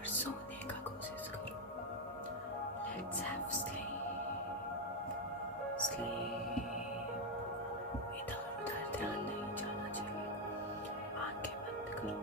और सोने का कोशिश करो। Let's have sleep sleep. इधर उधर ध्यान नहीं जाना चाहिए। आंखें बंद करो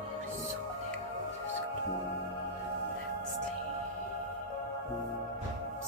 और सोने का कोशिश करो। Let's sleep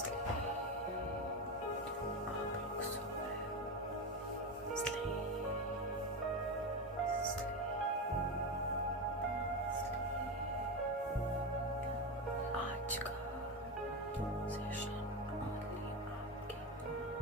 sleep. आप लोग सो रहे हो। Sleep sleep. आज का सेशन ओनली आपके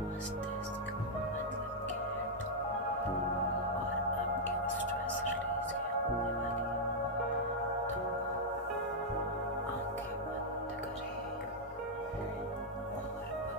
मस्तिष्क मतलब के हेड और आपके स्ट्रेस रिलीज के होने वाली है। तो आंखें बंद करें और भगवान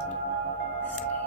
का नाम स्लीप।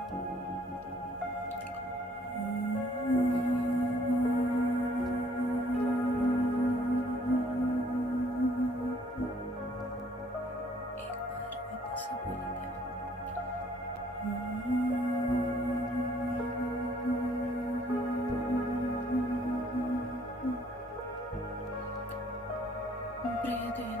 Breathe in,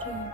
breathe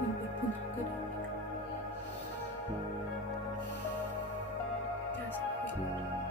एक बार पुनः करेंगे। कैसा फील हो रहा है?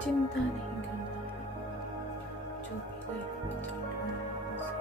चिंता नहीं करना है। जो भी लाइफ में चल रहा है उसे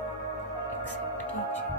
एक्सेप्ट कीजिए।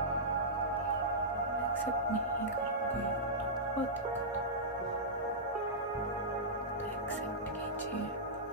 एक्सेप्ट नहीं करोगे तो बहुत दिक्कत होगी। तो एक्सेप्ट कीजिए।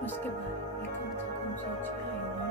उसके बारे में कम से कम सोचिए। आई नो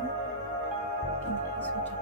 कि नहीं सोचा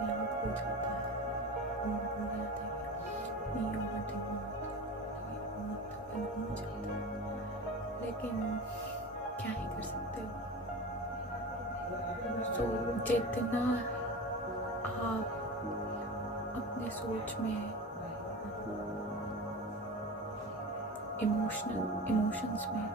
यहाँ हो जाता है। वो बोल जाते हैं नहीं ओवरथिंक मत हो जाता है, लेकिन क्या ही कर सकते हो। सो जितना आप अपने सोच में इमोशंस में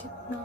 जितना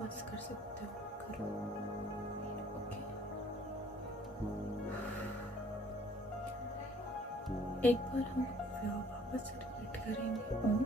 बस कर सकते हो करो। ओके, एक बार हम वापस रिपीट करेंगे Om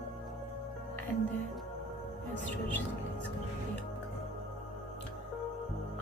and then stress release करेंगे। आपका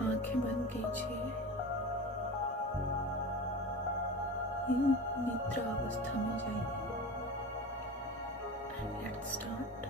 आंखें बंद कीजिए। निद्रा अवस्था में जाइए। Let's start.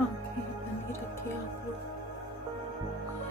आंखें बंद रखिए आप लोग। और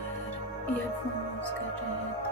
ईयरफोन यूज़ कर रहे हैं तो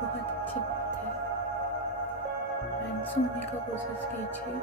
बहुत अच्छी बात है। एंड सोने का कोशिश कीजिए।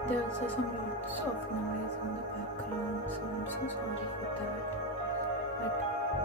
There are also some lots of noise in the background, so I'm so sorry for that. But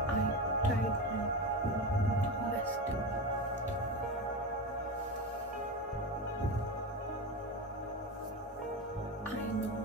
I tried my best. I know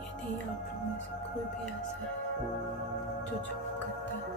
यदि आप लोगों में से कोई भी ऐसा है जो जॉब करता है,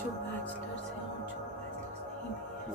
जो बैचलर्स है और जो बैचलर्स नहीं भी है,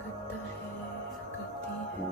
करता है या करती है।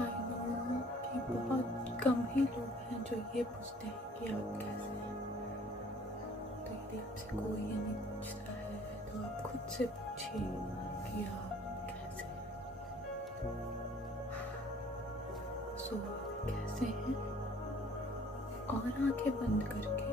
आई नो कि बहुत कम ही लोग हैं जो ये पूछते हैं कि आप कैसे हैं। तो यदि आपसे कोई ये नहीं पूछता है तो आप खुद से पूछिए कि आप कैसे हैं। सो कैसे हैं और आंखें बंद करके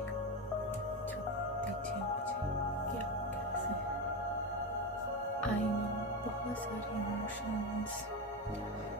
जवाब दीजिए मुझे कि आप कैसे हैं। आई नो बहुत सारे इमोशंस,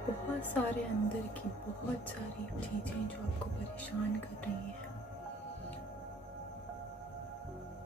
बहुत सारे अंदर की बहुत सारी चीज़ें जो आपको परेशान कर रही हैं,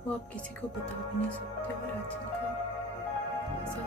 वो आप किसी को बता भी नहीं सकते। और आजकल का ऐसा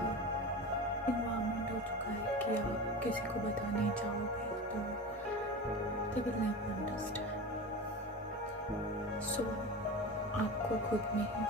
इन्वायरमेंट हो चुका है कि आप किसी को बताने जाओगे तो they will never understand. So आपको खुद में ही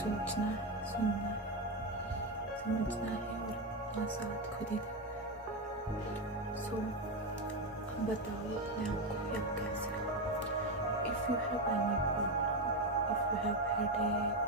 सोचना है, सुनना है, समझना है और अपना साथ खुद ही देना है. So अब बताओ अपने आप को कि आप कैसे हैं. If you have any problem, if you have headache,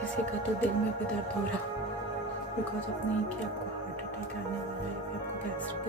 किसी का तो दिल में भी दर्द हो रहा बिकॉज ऑफ नहीं कि आपको हार्ट अटैक आने वाला है, फिर आपको गैस्ट्रिक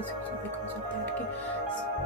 बिकॉज ऑफ दैट कि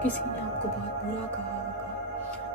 किसी ने आपको बहुत बुरा कहा होगा,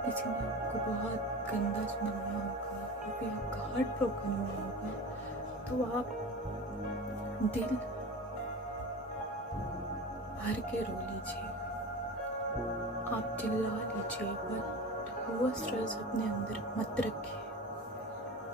किसी ने आपको बहुत गंदा सुनाया होगा, या फिर आपका हार्ट ब्रोकन हुआ होगा. तो आप दिल भर के रो लीजिए, आप चिल्ला लीजिए, बट वो स्ट्रेस अपने अंदर मत रखिए.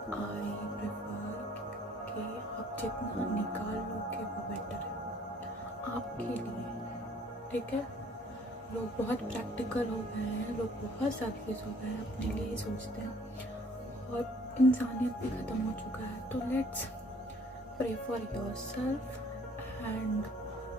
आई प्रेफर कि आप जितना निकाल लोगे वो बेटर है आपके लिए. ठीक है, लोग बहुत प्रैक्टिकल हो गए हैं, लोग बहुत सेल्फिश हो गए हैं, अपने लिए ही सोचते हैं और इंसानियत भी ख़त्म हो चुका है. तो let's pray for yourself and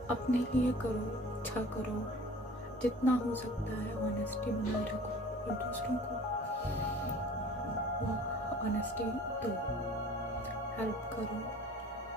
अपने लिए करो, अच्छा करो, जितना हो सकता है ऑनेस्टी बनाए रखो और दूसरों को वो ऑनेस्टी दो, हेल्प करो.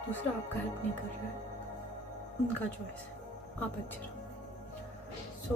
दूसरा आपका हेल्प नहीं कर रहा है, उनका चॉइस है, आप अच्छे रहो. सो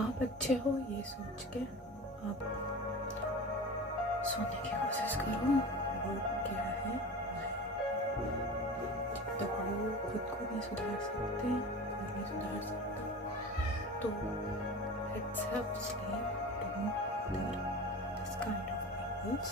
आप अच्छे हो ये सोच के आप सोने की कोशिश करो. लोग क्या है, जब तक लोग खुद को नहीं सुधार सकते, कोई नहीं सुधार सकता. तो let's have sleep, don't bother this kind of peoples.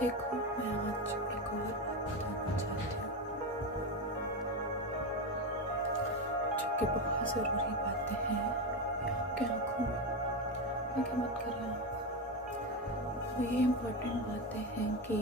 देखो, मैं आज एक और बात बताना चाहती हूँ जो कि बहुत ज़रूरी बातें हैं. आपकी आँखों में देखिए मत करिए. ये इम्पोर्टेंट बातें हैं कि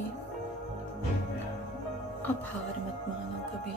आप हार मत मानो कभी,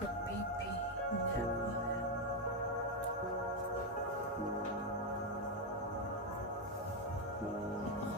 कभी भी नेवर.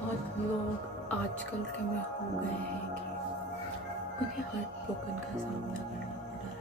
बहुत लोग आजकल के में हो गए हैं कि उन्हें हार्ट ब्रोकन का सामना करना पड़ रहा है.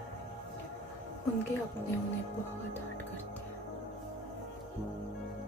उनके अपने उन्हें बहुत हर्ट करते हैं.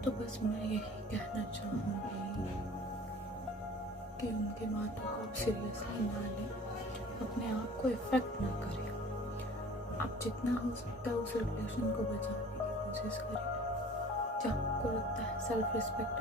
तो बस मैं यही कहना चाहूँगी कि उनके बातों को आप सीरियसली ना लें, अपने आप को इफ़ेक्ट ना करें. आप जितना हो सकता है उस रिलेशन को बचाने की कोशिश करें जहाँ आपको लगता है सेल्फ रिस्पेक्ट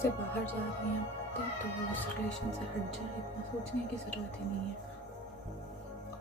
से बाहर जा रही हैं बातें, तो वो उस रिलेशन से हट जाए. इतना सोचने की ज़रूरत ही नहीं है.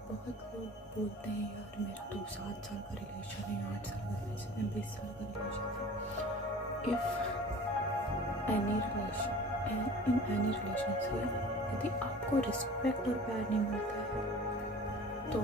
बहुत लोग बोलते हैं यार मेरा तो 7 साल का रिलेशन है, 8 साल का रिलेशन है, 20 साल का रिलेशन है. If any relation in any relation से यदि आपको रिस्पेक्ट और प्यार नहीं मिलता है तो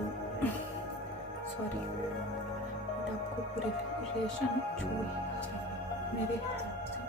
सॉरी बट आपको पूरे रिलेशन छोड़ना चाहिए. मेरे हिसाब से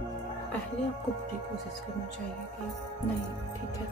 पहले आपको पूरी कोशिश करनी चाहिए कि नहीं ठीक है,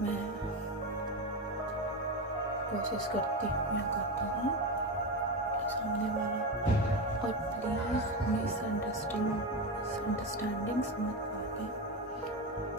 मैं कोशिश करती हूँ या करता हूँ सामने वाला. और प्लीज़ मिसअंडरस्टैंडिंग्स मत करें.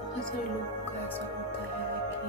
बहुत सारे लोगों का ऐसा होता है कि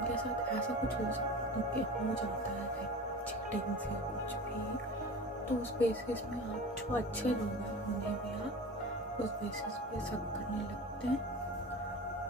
उनके साथ ऐसा कुछ हो जाता है लाइक चीटिंग से कुछ भी. तो उस बेसिस में आप जो अच्छे लोग हैं उन्हें भी आप उस बेसिस पे शक करने लगते हैं,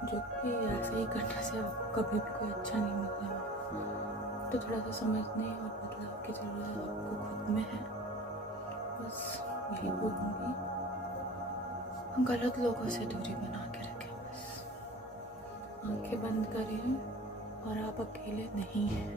जो कि ऐसे ही करने से आपको कभी भी कोई अच्छा नहीं मिलने वाला. तो थोड़ा सा समझने और बदलाव की ज़रूरत आपको खुद में है. बस यही बोलूँगी, गलत लोगों से दूरी बना के रखें. बस आंखें बंद करें और आप अकेले नहीं हैं.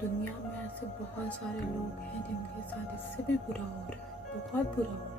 दुनिया में ऐसे बहुत सारे लोग हैं जिनके साथ इससे भी बुरा हो रहा है, बहुत बुरा हो रहा है.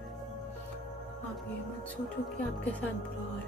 आप ये मत सोचो कि आपके साथ बुरा हो रहा है.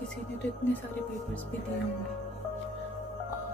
किसी ने तो इतने सारे पेपर्स भी दिए होंगे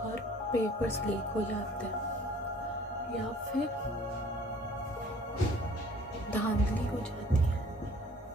और पेपर्स लीक हो जाते हैं या फिर धांधली हो जाती है.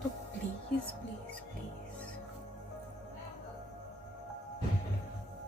तो प्लीज़ प्लीज़ प्लीज़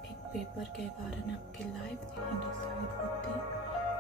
एक पेपर के कारण आपकी लाइफ नहीं डिसाइड होती,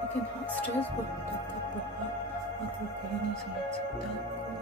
लेकिन हाँ स्ट्रेस बहुत होता है बहुत, और वो कोई नहीं समझ सकता कोई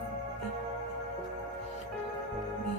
भी।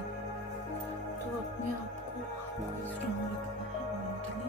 तो अपने आप को स्ट्रॉन्ग रखना है मेंटली,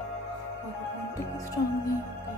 और मेंटली स्ट्रॉन्ग नहीं होगा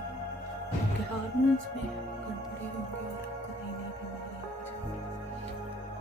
आपके हार्मोन्स में गड़बड़ी होगी और आपको नई नई बीमारी हो जाएगी।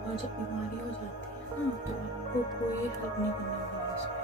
और जब बीमारी हो जाती है ना तो आपको कोई हेल्प नहीं करने वाला उसमें,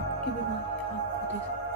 आपकी बीमारी आप खुद ही समझो।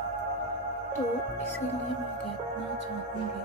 तो इसीलिए मैं कहना चाहूँगी कि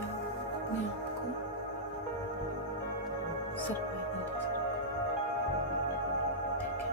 आप अपने आप को सर्वाइवल जैसा रखो, ठीक है?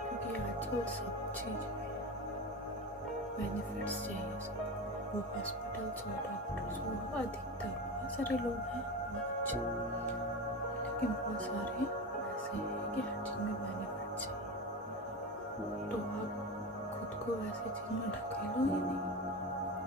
क्योंकि आजकल सब चीज़ में बेनिफिट्स चाहिए सबको, वो हॉस्पिटल्स हो, डॉक्टर्स हो, अधिकतर बहुत सारे लोग हैं बहुत अच्छे, लेकिन बहुत सारे ऐसे हैं कि हर चीज़ में बेनिफिट चाहिए। तो आप खुद को ऐसी चीज़ में ढकेलो ही नहीं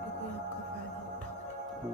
कि कोई आपका फ़ायदा उठा ले।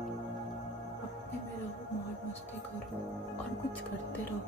अपने में रहो, मौज मस्ती करो और कुछ करते रहो,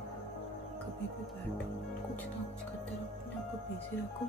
कभी भी बैठो कुछ ना कुछ करते रहो, अपने आप को बिजी रखो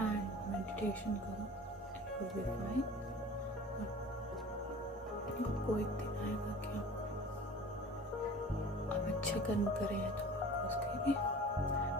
एंड मेडिटेशन करो, इट विल बी फाइन। आपको एक दिन आएगा कि आप अच्छे कर्म करें तो आपको उसके भी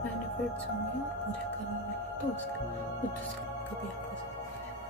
बेनिफिट्स होंगे, और बुरे कर्म मिले तो उसका दुष्कर्म का भी आपको सजा मिलेगा।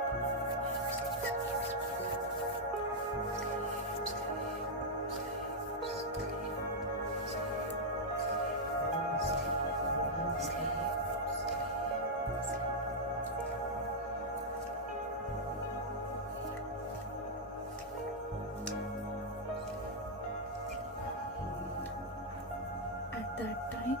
That time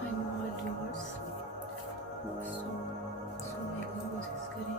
I'm all yours, so मैं कोशिश करें